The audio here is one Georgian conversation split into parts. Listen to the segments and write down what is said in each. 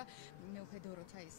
და მეუხედო როცა ის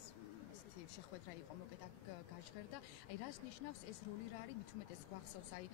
ისეთი შეხვედრა იყო მოკეთა გაჟღერდა, აი რას ნიშნავს ეს როლი რა არის, მით უმეტეს გვახსოვს აი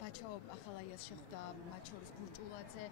ბაჩო ახალაიას შეხვდა მათ შორის ბურჭულაძე,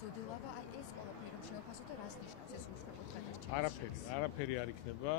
ზოდილავა, აი ეს ყველაფერი რომ შევაფასოთ და რას ნიშნავს ეს უშუალოდ გადარჩენა? არაფერი არ იქნება,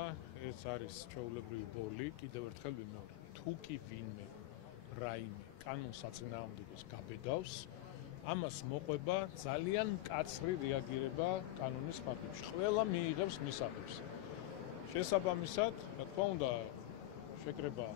ეს არის ჩვეულებრივი ბოლი, კიდევ ერთხელ ვიმეორებ, თუ კი ვინმე რაიმე კანონს აწინააღმდეგოს გაბედავს, ამას მოყვება ძალიან მკაცრი რეაგირება კანონის ფარგლებში. ყველა მიიღებს მისაღებს. შესაბამისად, რა თქმა უნდა, შეკრება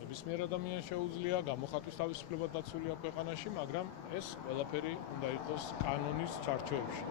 ნებისმიერ ადამიანს შეუძლია, გამოხატვის თავისუფლება დაცულია ქვეყანაში, მაგრამ ეს ყველაფერი უნდა იყოს კანონის ჩარჩოებში.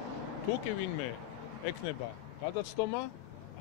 თუ კი ვინმე ექნება გადაცდომა,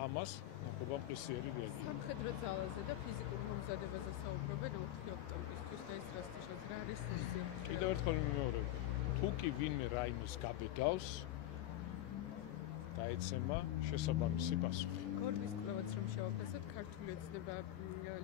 ამას მოყვება მყისიერი რეაგირება. სამხედრო ძალაზე და ფიზიკურ მომზადებაზე საუბრობენ 4 ოქტომბრისთვის და ეს რას ნიშნავს, რა არის სურსი? კიდევ ერთხელ ვიმეორებ, თუ კი ვინმე რაიმეს გაბედავს, დაეცემა შესაბამისი პასუხი. გორბის კვლევაც რომ შევაფასოთ, ქართული ოცნება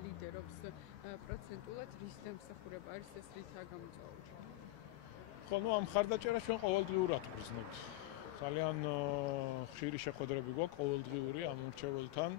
ლიდერობს პროცენტულად, რის დამსახურება არის ეს რითაა გამოწვეული? ხო, ამ მხარდაჭერას ჩვენ ყოველდღიურად ვგრძნობთ. ძალიან ხშირი შეხვედრები გვაქვს ყოველდღიური ამ მრჩეველთან.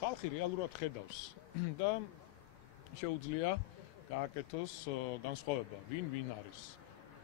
ხალხი რეალურად ხედავს და შეუძლია გააკეთოს განსხვავება, ვინ არის,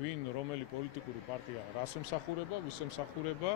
ვინ რომელი პოლიტიკური პარტია რას ემსახურება, ვის ემსახურება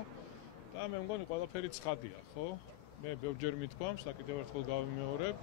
და მე მგონი ყველაფერი ცხადია, ხო? მე ბევრჯერ მithქვამს და კიდევ ერთხელ გავიმეორებ,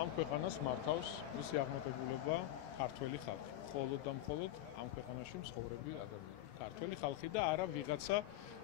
ამ ქვეყანას მართავს მისი აღმატებულება ქართველი ხალხი. მხოლოდ და მხოლოდ ამ ქვეყანაში მცხოვრები ადამიანები. ქართველი ხალხი და არა ვიღაცა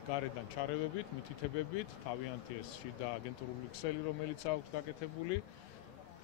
გარედან ჩარევებით, მითითებებით, თავიანთი ეს შიდა აგენტურული ქსელი, რომელიც აქვს გაკეთებული,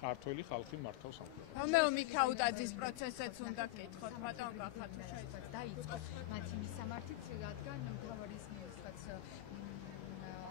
ქართველი ხალხი მართავს ამ ქვეყანას. რომეო მიქაუტაძის პროცესიც უნდა გკითხოთ, ბატონ გახა თუ შეიძლება დაიწყო მათი მისამართით, რადგან მთავარი ისმის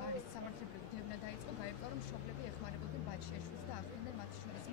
არის სამართლებრივი დევნა დაიწყო, გაირკვა რომ მშობლები ეხმარებოდნენ ბაჩიაშვილს და ახდენდნენ მათ შორის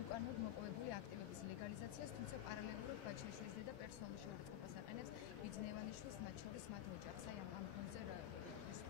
უკანონოდ მოპოვებული აქტივების ლეგალიზაციას, თუმცა პარალელურად ბაჩიაშვილის დედა პერსონალურ შეურაცხყოფას აყენებს ბიძნევანიშვილს, მათ შორის მათ ოჯახს. აი ამ ფონზე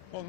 ხო,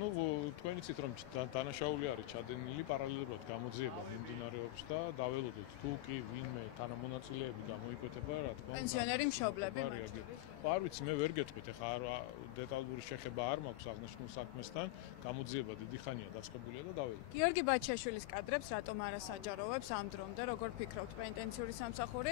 თქვენ იცით რომ დანაშაული არის ჩადენილი, პარალელურად გამოძიება მიმდინარეობს და დაველოდოთ თუ კი ვინმე თანამონაწილეები გამოიკვეთება, რა თქმა უნდა. პენსიონერი მშობლები მათ. ხო, არ ვიცი, მე ვერ გეტყვით, ეხლა დეტალური შეხება არ მაქვს აღნიშნულ საქმესთან, გამოძიება დიდი ხანია დაწყებულია და დაველოდოთ. გიორგი ბაჩიაშვილის კადრებს რატომ არ ასაჯაროვებს ამ დრომდე, როგორ ფიქრობთ, პენტენციური სამსახური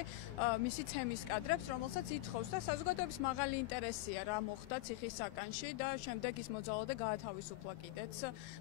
მისი ცემის კადრებს, რომელსაც ითხოვს და საზოგადოების მაღალი ინტერესია რა მოხდა ციხის საკანში და შემდეგ ის მოძალა და გაათავისუფლა კიდეც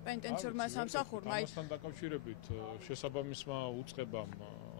პენტენციურმა სამსახურმა. ამასთან დაკავშირებით შესაბამისმა უწყებამ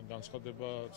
განცხადებაც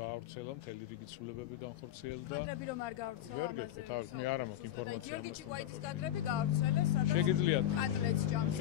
გაავრცელა, მთელი რიგი ცვლილებები განხორციელდა. კადრები რომ არ გაავრცელა ვერ გეტყვით, მე არ მაქვს ინფორმაცია. გიორგი ჭიკვაიძის კადრები გაავრცელეს, სადაც შეგიძლიათ კადრებს ჭამს.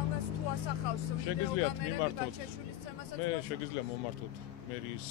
ამას თუ ასახავს შეგიძლიათ მიმართოთ. ბაჩიაშვილის ცემასაც მე შეგიძლია მომართოთ მერის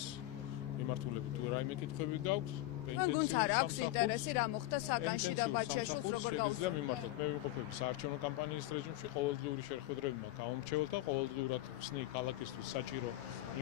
მიმართულებით თუ რაიმე კითხვები გაქვთ. გუნდს არ აქვს ინტერესი რა მოხდა საკანში და ბაჩიაშვილს როგორ გაუსწრებთ. მიმართოთ, მე ვიმყოფები საარჩევნო კამპანიის რეჟიმში, ყოველდღიური შეხვედრები მაქვს გამომრჩეველთან, ყოველდღურად ხსნი ქალაქისთვის საჭირო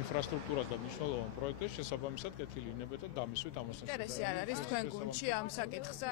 ინფრასტრუქტურას და მნიშვნელოვან პროექტებს, შესაბამისად კეთილი ინებეთ და დამისვით ამასთან. ინტერესი არ არის თქვენ გუნდში ამ საკითხზე?